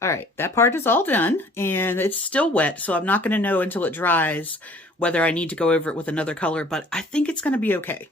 All right, that part is all done and it's still wet, so I'm not going to know until it dries whether I need to go over it with another color, but I think it's going to be okay.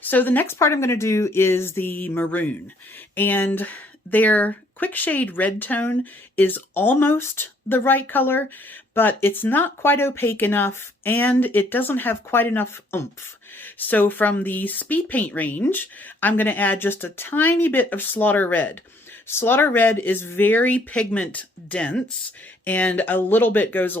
So the next part I'm going to do is the maroon, and their quick shade red tone is almost the right color, but it's not quite opaque enough and it doesn't have quite enough oomph. So from the speed paint range, I'm going to add just a tiny bit of Slaughter Red. Slaughter Red is very pigment dense and a little bit goes a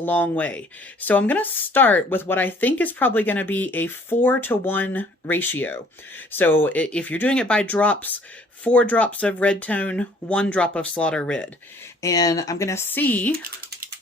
long way. So I'm going to start with what I think is probably going to be a 4-to-1 ratio. So if you're doing it by drops, 4 drops of red tone, 1 drop of Slaughter Red. And I'm going to see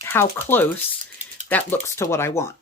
how close that looks to what I want.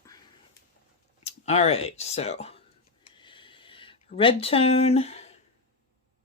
All right, so red tone,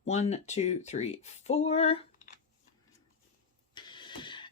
1, 2, 3, 4.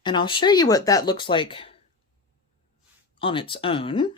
And I'll show you what that looks like on its own.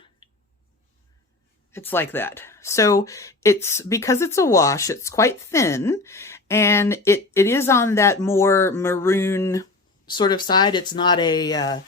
It's like that. So because it's a wash, it's quite thin, and it is on that more maroon sort of side. It's not a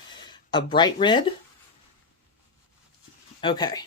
bright red. Okay,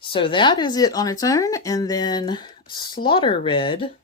so that is it on its own. And then Slaughter Red,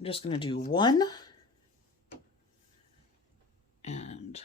I'm just going to do 1. And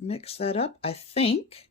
mix that up. I think,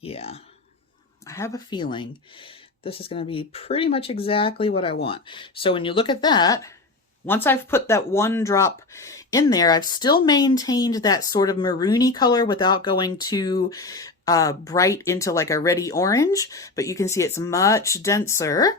yeah, I have a feeling this is going to be pretty much exactly what I want. So when you look at that, once I've put that 1 drop in there, I've still maintained that sort of maroony color without going too bright into like a reddy orange, but you can see it's much denser,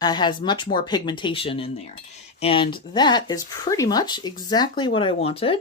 has much more pigmentation in there. And that is pretty much exactly what I wanted.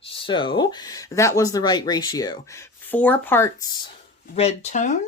So that was the right ratio. 4 parts red tone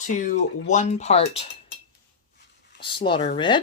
to 1 part Slaughter Red.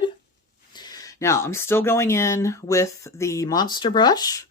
Now I'm still going in with the monster brush.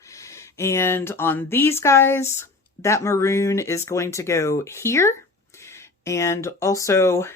And on these guys, that maroon is going to go here and also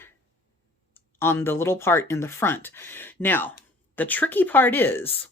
on the little part in the front. Now, the tricky part is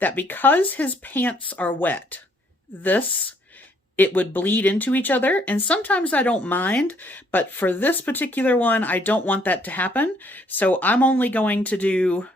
that because his pants are wet, it would bleed into each other. And sometimes I don't mind, but for this particular one, I don't want that to happen. So I'm only going to do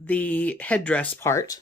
the headdress part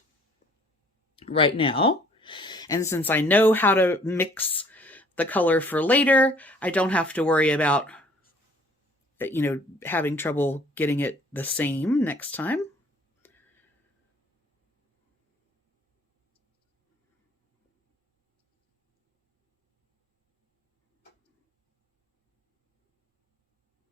right now. And since I know how to mix the color for later, I don't have to worry about, having trouble getting it the same next time.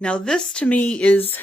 Now this to me is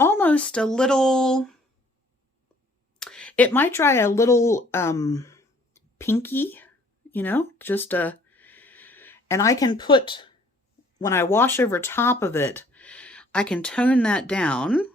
almost a little, it might dry a little pinky, and I can put, when I wash over top of it, I can tone that down.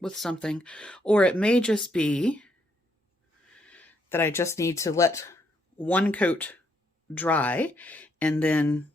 With something, or it may just be that I just need to let 1 coat dry and then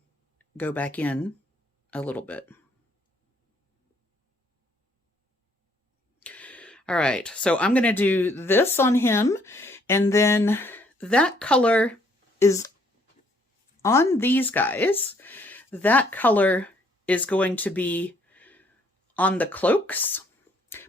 go back in a little bit. All right, so I'm going to do this on him, and then that color is on these guys. That color is going to be on the cloaks,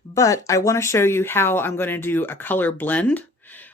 but I want to show you how I'm going to do a color blend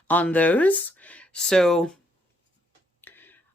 on those. So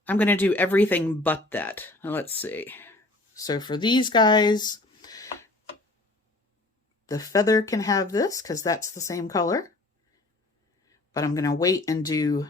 I'm going to do everything but that. Now, let's see. So for these guys, the feather can have this because that's the same color. But I'm going to wait and do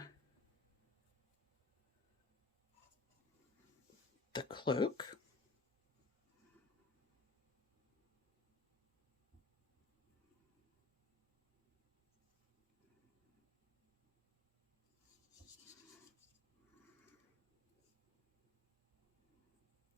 the cloak.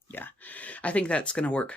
Yeah, I think that's going to work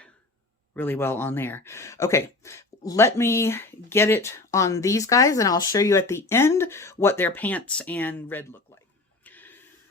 really well on there. Okay, let me get it on these guys and I'll show you at the end what their pants and red look like.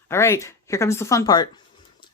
All right, here comes the fun part.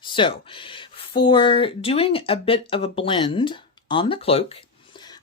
So for doing a bit of a blend on the cloak,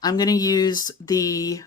I'm going to use the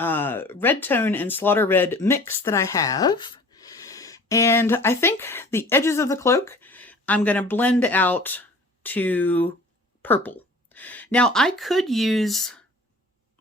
red tone and slaughter red mix that I have. And I think the edges of the cloak, I'm going to blend out to purple. Now I could use,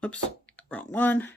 oops, wrong one.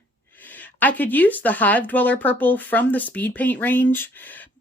I could use the Hive Dweller purple from the speed paint range,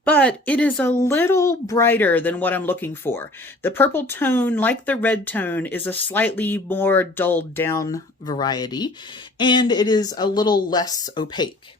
but it is a little brighter than what I'm looking for. The purple tone, like the red tone, is a slightly more dulled down variety, and it is a little less opaque.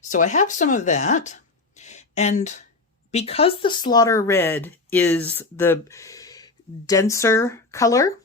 So I have some of that, and because the slaughter red is the denser color,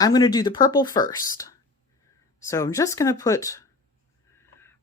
I'm going to do the purple first. So I'm just going to put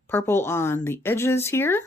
purple on the edges here.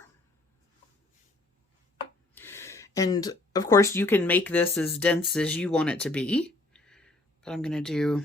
And of course you can make this as dense as you want it to be, but I'm going to do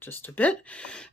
just a bit.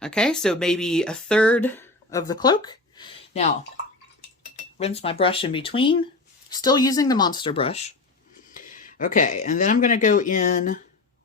Okay, so maybe a third of the cloak. Now, rinse my brush in between, still using the monster brush. Okay, and then I'm going to go in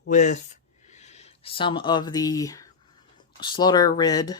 with some of the slaughter red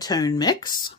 tone mix,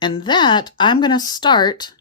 and that I'm going to start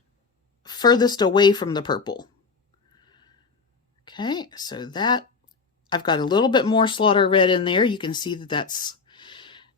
furthest away from the purple. Okay, so that I've got a little bit more slaughter red in there. You can see that that's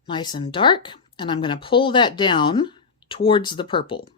nice and dark, and I'm going to pull that down towards the purple.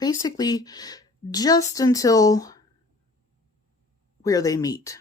Basically just until where they meet.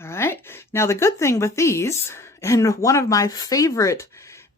All right, now the good thing with these, and one of my favorite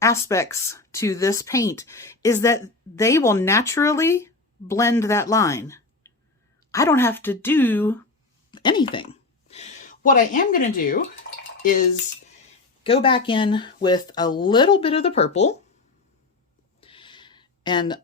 aspects to this paint, is that they will naturally blend that line. I don't have to do anything. What I am going to do is go back in with a little bit of the purple, and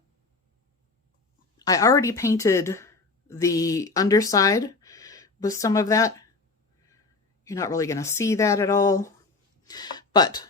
I already painted the underside with some of that. You're not really going to see that at all. But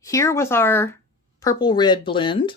here with our purple red blend,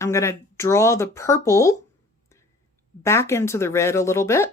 I'm going to draw the purple back into the red a little bit.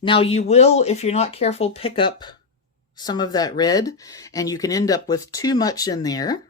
Now you will, if you're not careful, pick up some of that red, and you can end up with too much in there.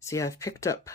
See, I've picked up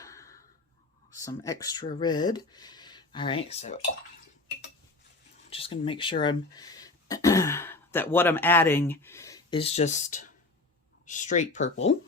some extra red. All right, so just going to make sure I'm that what I'm adding is just straight purple.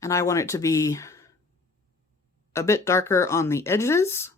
And I want it to be a bit darker on the edges.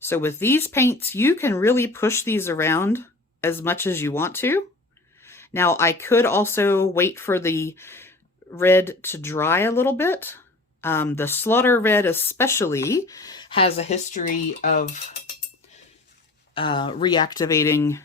So with these paints, you can really push these around as much as you want to. Now, I could also wait for the red to dry a little bit. The slaughter red especially has a history of reactivating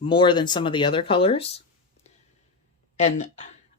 more than some of the other colors. And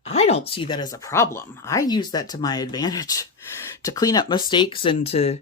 I don't see that as a problem. I use that to my advantage to clean up mistakes and to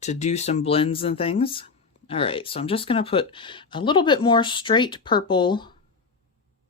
do some blends and things. All right, so I'm just going to put a little bit more straight purple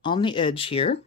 on the edge here.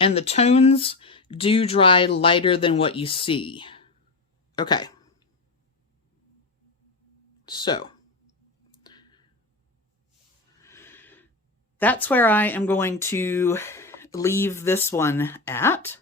And the tones do dry lighter than what you see. Okay. So that's where I am going to leave this one at.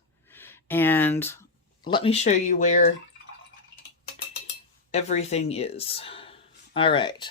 And let me show you where everything is. All right.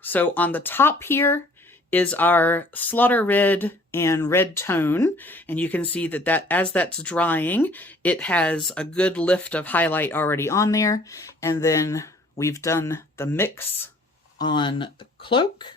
So on the top here is our slaughter red and red tone. And you can see that as that's drying, it has a good lift of highlight already on there. And then we've done the mix on the cloak.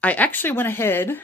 I actually went ahead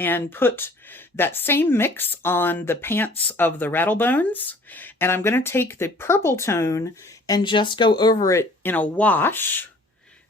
and put that same mix on the pants of the Rattlebones. And I'm going to take the purple tone and just go over it in a wash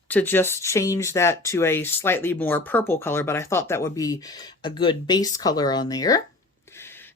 to just change that to a slightly more purple color, but I thought that would be a good base color on there.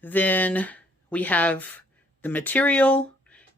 Then we have the material,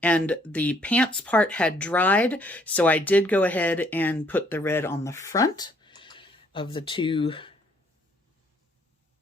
and the pants part had dried, so I did go ahead and put the red on the front of the two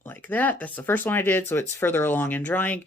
like that. That's the first one I did, so it's further along in drying.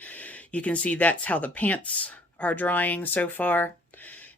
You can see that's how the pants are drying so far.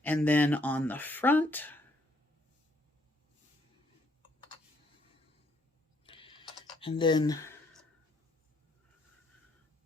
And then on the front, and then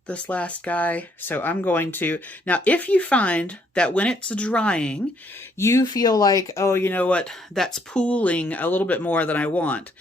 this last guy. So I'm going to, now if you find that when it's drying, you feel like, oh, you know what, that's pooling a little bit more than I want.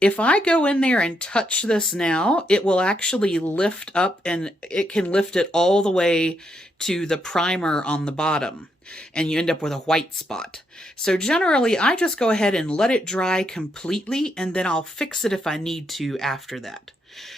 If I go in there and touch this now, it will actually lift up, and it can lift it all the way to the primer on the bottom, and you end up with a white spot. So generally, I just go ahead and let it dry completely, and then I'll fix it if I need to after that.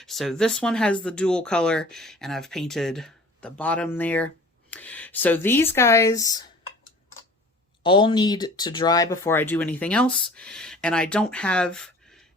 So this one has the dual color, and I've painted the bottom there. So these guys all need to dry before I do anything else, and I don't have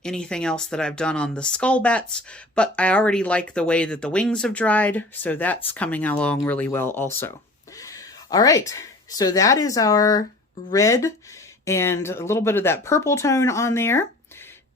anything else that I've done on the skull bats, but I already like the way that the wings have dried, so that's coming along really well also. All right, so that is our red and a little bit of that purple tone on there.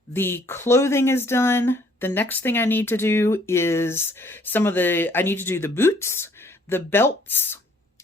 The clothing is done. The next thing I need to do is I need to do the boots, the belts,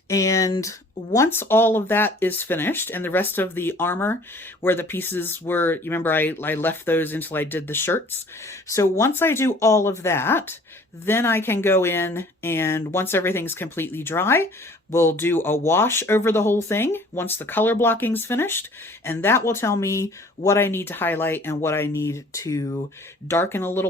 and once all of that is finished and the rest of the armor where the pieces were, you remember I left those until I did the shirts. So once I do all of that, then I can go in, and once everything's completely dry, we'll do a wash over the whole thing once the color blocking's finished, and that will tell me what I need to highlight and what I need to darken a little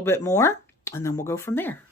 bit more, and then we'll go from there.